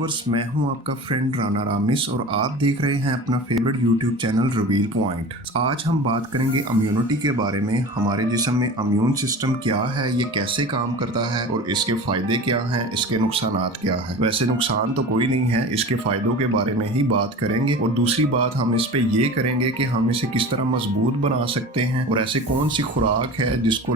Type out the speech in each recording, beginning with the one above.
Viewers, मैं हूं आपका फ्रेंड राना रामिस और आप देख रहे हैं अपना favourite YouTube channel reveal point. आज हम बात करेंगे इम्यूनिटी के बारे में। हमारे जिस्म में इम्यून सिस्टम क्या है, ये कैसे काम करता है और इसके फायदे क्या हैं, इसके नुकसानात क्या हैं। वैसे नुकसान तो कोई नहीं है, इसके फायदों के बारे में ही बात करेंगे। और दूसरी बात हम इस पे ये करेंगे कि हम इसे किस तरह मजबूत बना सकते हैं और ऐसे कौन सी खुराक है जिसको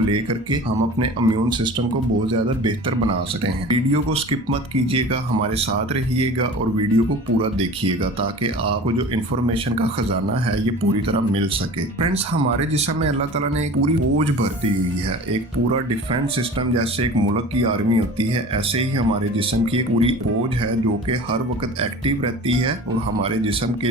लेकर के हम अपने इम्यून सिस्टम को बहुत ज्यादा बेहतर बना सकते हैं। वीडियो को स्किप मत कीजिएगा, हमारे साथ रहिएगा और वीडियो को पूरा देखिएगा ताकि आपको जो इन्फॉर्मेशन का खजाना है ये पूरी तरह मिल सके। फ्रेंड्स, हमारे जिस्म में अल्लाह ताला ने एक पूरी फौज भरती हुई है, एक पूरा डिफेंस सिस्टम। जैसे एक मुल्क की आर्मी होती है, ऐसे ही हमारे जिस्म की एक पूरी फौज है जो कि हर वक्त एक्टिव रहती है और हमारे जिस्म के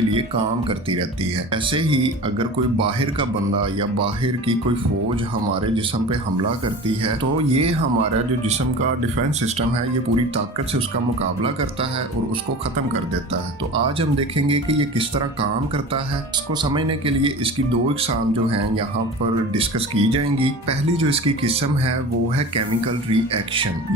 लिए काम करती रहती है। ऐसे ही अगर कोई बाहर का बंदा या बाहर की कोई फौज हमारे जिस्म पे हमला करती है तो ये हमारा जो जिस्म का डिफेंस सिस्टम है ये पूरी ताकत से उसका मुकाबला करता है और उसको खत्म कर देता है। तो आज हम देखेंगे कि ये किस तरह काम करता है। इसको समझने के लिए इसकी दो इकसाम जो हैं यहाँ पर डिस्कस की जाएंगी। पहली जो इसकी किस्म है वो है केमिकल रिएक्शन,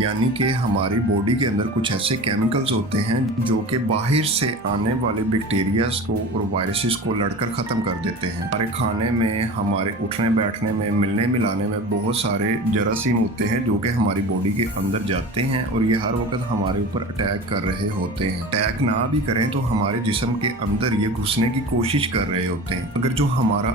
यानी कि हमारी बॉडी के अंदर कुछ ऐसे केमिकल्स होते हैं जो कि बाहर से आने वाले बैक्टीरियाज को और वायरसेस को लड़कर खत्म कर देते हैं। हमारे खाने में, हमारे उठने बैठने में, मिलने मिलाने में बहुत सारे जरासीम होते हैं जो कि हमारी बॉडी के अंदर जाते हैं और ये हर वक्त हमारे ऊपर अटैक कर रहे होते हैं। अटैक ना भी करें तो हमारे जिस्म के अंदर ये घुसने की कोशिश कर रहे होते हैं। अगर जो हमारा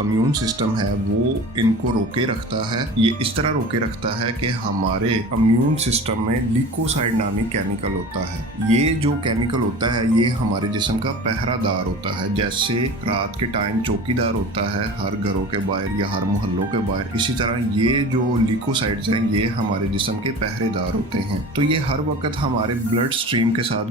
इम्यून सिस्टम है वो इनको रोके रखता है, ये इस तरह रोके रखता है कि हमारे इम्यून सिस्टम में ल्यूकोसाइड नामी केमिकल होता है। ये जो केमिकल होता है ये हमारे जिस्म का पहरादार होता है। जैसे रात के टाइम चौकीदार होता है हर घरों के बाहर या हर मोहल्लों के बाहर, इसी तरह ये जो ल्यूकोसाइड्स हैं ये हमारे जिस्म के पहरेदार होते हैं। तो ये हर वक्त हमारे ब्लड स्ट्रीम के साथ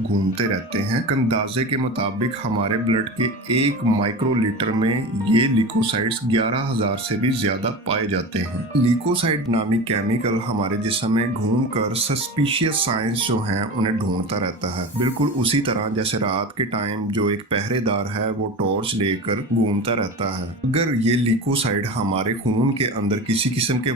घूमते रहते हैं। अंदाजे के मुताबिक हमारे ब्लड के 1 माइक्रोलीटर में ये ल्यूकोसाइड्स 11,000 से भी ज्यादा पाए जाते हैं। ल्यूकोसाइड नामी केमिकल हमारे जिस्म में घूमकर सस्पिशियस साइंस जो हैं उन्हें ढूंढता रहता है। बिल्कुल उसी तरह जैसे रात के टाइम जो एक पहरेदार है वो टॉर्च लेकर घूमता रहता है। अगर ये ल्यूकोसाइड हमारे खून के अंदर किसी किस्म के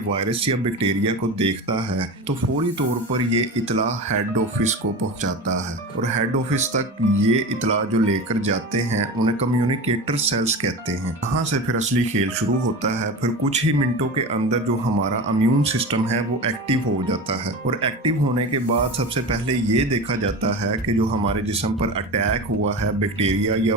वायरस या बैक्टीरिया को देखता है तो फौरी तौर पर ये इतला हेड ऑफिस को पहुंचाता है और हेड ऑफिस तक ये इतला जो लेकर जाते हैं उन्हें कम्युनिकेटर सेल्स कहते हैं। यहाँ से फिर असली खेल शुरू होता है। फिर कुछ ही मिनटों के अंदर जो हमारा इम्यून सिस्टम है वो एक्टिव हो जाता है और एक्टिव होने के बाद सबसे पहले ये देखा जाता है कि जो हमारे जिस्म पर अटैक हुआ है बैक्टीरिया या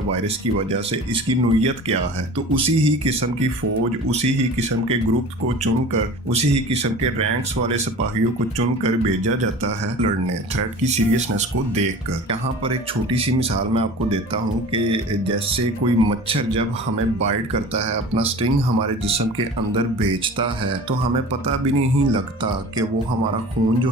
वायरस की वजह से, इसकी नोयत क्या है। तो उसी ही किस्म की फौज, उसी ही किस्म के ग्रुप को चुनकर, उसी ही किस्म के रैंक्स वाले सिपाहियों को चुनकर भेजा जाता है लड़ने, थ्रेट की सीरियसनेस को देखकर। यहाँ पर एक छोटी सी मिसाल मैं आपको देता हूँ कि जैसे कोई मच्छर जब हमें बाइट करता है, अपना स्टिंग हमारे जिस्म के अंदर भेजता है तो हमें पता भी नहीं लगता कि वो हमारा खून जो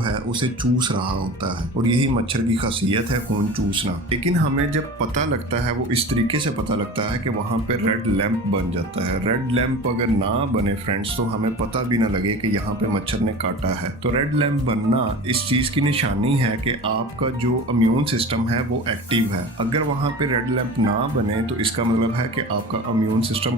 है उसे चूस रहा होता है और यही मच्छर की खासियत है, खून चूसना। लेकिन हमें जब पता लगता है वो इस तरीके से पता लगता है कि वहाँ पे रेड लैंप बन जाता है। रेड लैंप अगर ना बने फ्रेंड्स तो हमें पता भी ना लगे कि यहाँ पे मच्छर ने काटा है। तो रेड लैंप बनना इस चीज की निशानी है कि आपका जो इम्यून सिस्टम है वो एक्टिव है। अगर वहाँ पे रेड लैंप ना बने तो इसका मतलब है कि आपका इम्यून सिस्टम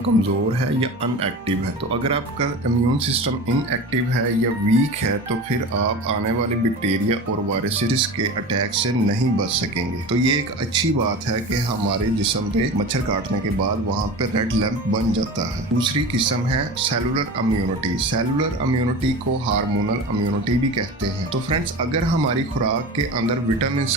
कमजोर है या अनएक्टिव है। तो अगर आपका इम्यून सिस्टम इनएक्टिव है या वीक है तो फिर आप आने वाले बैक्टीरिया और वायरसेस के अटैक से नहीं बच सकेंगे। तो ये एक अच्छी बात है कि हमारे जिस्म पे मच्छर काटने के बाद वहाँ पे रेड लैंप बन जाता है। दूसरी किस्म है सेलुलर इम्यूनिटी। सेलुलर इम्यूनिटी को हार्मोनल इम्यूनिटी भी कहते हैं। तो फ्रेंड्स, अगर हमारी खुराक के अंदर विटामिन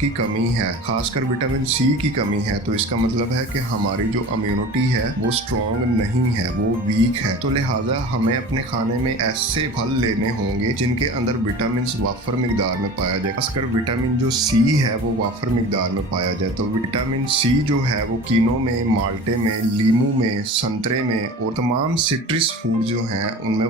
की कमी है, खासकर विटामिन सी की कमी है, तो इसका मतलब है कि हमारी जो इम्यूनिटी है वो स्ट्रॉन्ग नहीं है, वो वीक है। तो लिहाजा हमें अपने खाने में ऐसे फल लेने होंगे जिनके अंदर विटामिन वाफर मिकदार में पाया जाए। खासकर विटामिन जो सी है वो वाफर मिकदार में पाया जाए। तो विटामिन सी जो है वो कीनों में, माल्टे में, लीमू में, संतरे में और तमाम सिट्रस फूड जो हैं उनमें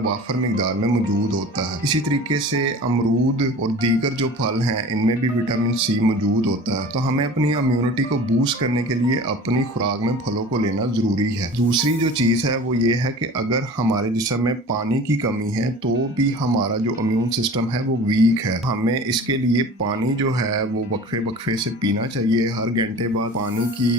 वाफर मिकदार में मौजूद होता है। इसी तरीके से अमरूद और दीगर जो फल हैं इनमें भी विटामिन सी मौजूद होता है। तो हमें अपनी इम्यूनिटी को बूस्ट करने के लिए अपनी खुराक में फलों को लेना जरूरी है। दूसरी जो चीज है वो ये है कि अगर हमारे जिस्म में पानी की कमी है तो भी हमारा जो इम्यून सिस्टम है वो वीक है। हमें इसके लिए पानी जो है वो वक्फे से पीना चाहिए। हर घंटे बाद पानी की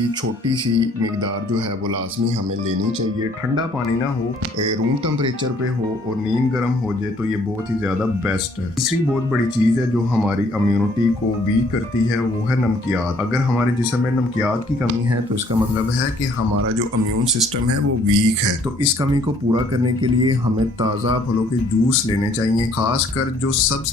छोटी सी मिकदार जो है वो लाजमी हमें लेनी चाहिए। ठंडा पानी ना हो, रूम टेम्परेचर पे हो और नींद गर्म हो जाए तो ये बहुत ही ज्यादा बेस्ट है। तीसरी बहुत बड़ी चीज है जो हमारी इम्यूनिटी को वीक करती है वो वो है नमकियात। अगर हमारे जिस्म में नमकियात की कमी है तो इसका मतलब है कि हमारा जो इम्यून सिस्टम है वो वीक है। तो इस कमी को पूरा करने के लिए हमें ताज़ा फलों के जूस लेने चाहिए, खासकर जो सब्ज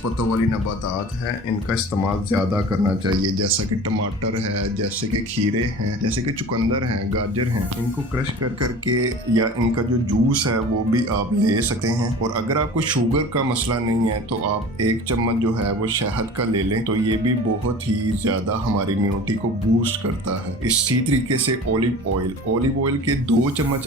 पत्तों वाली नबातात हैं इनका इस्तेमाल ज़्यादा करना चाहिए, जैसा कि टमाटर है, जैसे कि खीरे हैं, जैसे कि चुकंदर हैं, गाजर हैं। इनको क्रश कर करके या इनका जो जूस है वो भी आप ले सकते हैं। और अगर आपको शुगर का मसला नहीं है तो आप 1 चम्मच जो है वो शहद का ले लें, तो ये भी बहुत ही ज़्यादा हमारी इम्यूनिटी को बूस्ट करता है। इसी तरीके से ऑलिव ऑयल के 2 चम्मच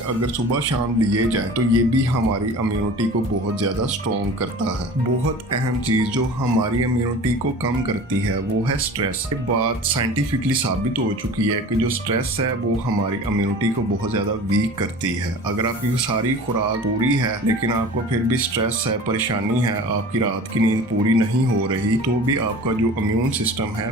अगर सुबह शाम लिए जाए तो ये भी हमारी इम्यूनिटी को बहुत ज़्यादा स्ट्रॉन्ग करता है। बहुत अहम चीज़ जो हमारी इम्यूनिटी को कम करती है वो है स्ट्रेस। ये बात साइंटिफिकली साबित हो चुकी है कि जो स्ट्रेस है वो हमारी इम्यूनिटी को बहुत ज़्यादा वीक करती है। अगर आपकी सारी खुराक पूरी है लेकिन आपको फिर भी स्ट्रेस है, परेशानी है, आपकी रात की नींद पूरी नहीं हो रही, तो भी आपका जो इम्यून सिस्टम है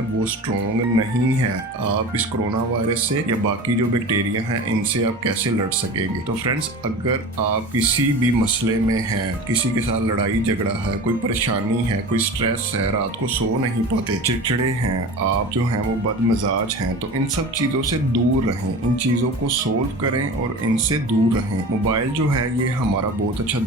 वो स्ट्रॉन्ग नहीं है। आप इस कोरोना वायरस से या बाकी जो बैक्टीरिया हैं इनसे आप कैसे लड़ सकेंगे। तो फ्रेंड्स, अगर आप किसी भी मसले में हैं, किसी के साथ लड़ाई झगड़ा है, कोई परेशानी है, कोई स्ट्रेस है, रात को सो नहीं पाते, चिड़चिड़े हैं, आप जो हैं वो बदमिजाज हैं, तो इन सब चीज़ों से दूर रहें। इन चीज़ों को सोल्व करें और इनसे दूर रहें। मोबाइल जो है ये हमारा बहुत अच्छा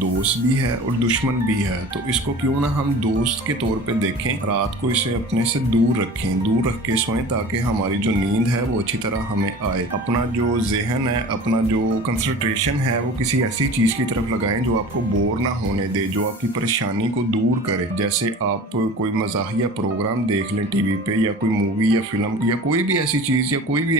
दोस्त भी है और दुश्मन भी है, तो इसको क्यों ना हम दोस्त के तौर पे देखें। रात को इसे अपने से दूर रखें, दूर रख के सोएं ताकि हमारी जो नींद है वो अच्छी तरह हमें आए। अपना जो ज़हन है, अपना जो कंसंट्रेशन है वो किसी ऐसी चीज़ की तरफ लगाएं जो आपको बोर ना होने दे, जो आपकी परेशानी को दूर करे। जैसे आप कोई मज़ाहिया प्रोग्राम देख लें टीवी पे, या कोई मूवी या फिल्म, या कोई भी ऐसी चीज़ या कोई भी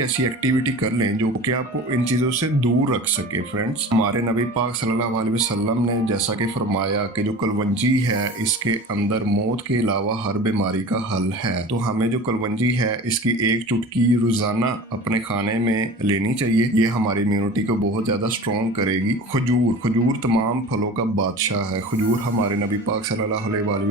ऐसी एक्टिविटी कर लें जो कि आपको इन चीज़ों से दूर रख सके। फ्रेंड्स, हमारे नबी पाक सल्लल्लाहु अलैहि वसल्लम ने जैसा कि फरमाया कि जो कलवंजी है इसके अंदर मौत के अलावा हर बीमारी का हल है। तो हमें जो कलवंजी है इसकी 1 चुटकी रोज़ाना अपने खाने में लेनी चाहिए। ये हमारी इम्यूनिटी को बहुत ज़्यादा स्ट्रॉन्ग करेगी। खजूर तमाम फलों का बादशाह है। खजूर हमारे नबी पाक सल्लल्लाहु अलैहि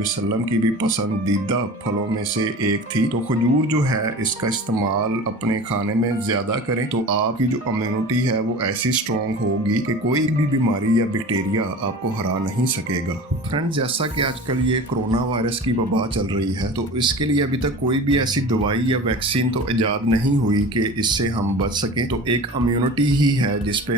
वसल्लम की भी पसंदीदा फलों में से एक थी। तो खजूर जो है इसका इस्तेमाल अपने खाने में ज़्यादा करें तो आपकी जो इम्यूनिटी है वो ऐसी स्ट्रॉन्ग होगी कि कोई भी बीमारी या बैक्टीरिया आपको हरा नहीं सकेगा। फ्रेंड्स, जैसा कि आजकल ये कोरोना वायरस की वबा चल रही है तो इसके लिए अभी तक कोई भी ऐसी दवाई या वैक्सीन तो इजाद नहीं हुई कि इससे हम बच सकें। तो एक इम्यूनिटी ही है जिस पे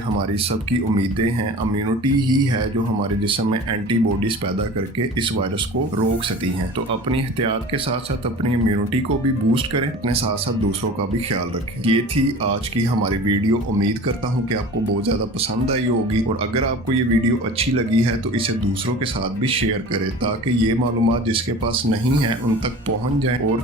हमारी सबकी उम्मीदें हैं। इम्यूनिटी ही है जो हमारे जिस्म में एंटीबॉडीज पैदा करके इस वायरस को रोक सकती हैं। तो अपनी एहतियात के साथ साथ अपनी इम्यूनिटी को भी बूस्ट करें, अपने साथ साथ दूसरों का भी ख्याल रखें। ये थी आज की हमारी वीडियो। उम्मीद करता हूँ कि आपको बहुत ज़्यादा पसंद आई होगी, और अगर आपको ये वीडियो अच्छी लगी है तो इसे दूसरों के साथ भी शेयर करें ताकि ये मालूमात जिसके पास नहीं है उन तक पहुँच जाए और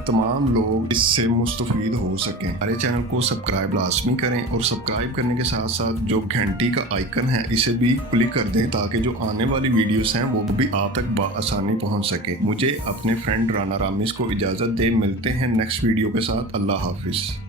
तमाम लोग इससे मुस्तफीद हो सकें। हमारे चैनल को सब्सक्राइब लाजमी करें, और सब्सक्राइब करने के साथ साथ जो घंटी का आइकन है इसे भी क्लिक कर दें ताकि जो आने वाली वीडियोस हैं वो भी आप तक बआसानी पहुँच सके। मुझे अपने फ्रेंड राना रामिस को इजाज़त दें। मिलते हैं नेक्स्ट वीडियो के साथ। अल्लाह हाफिज़।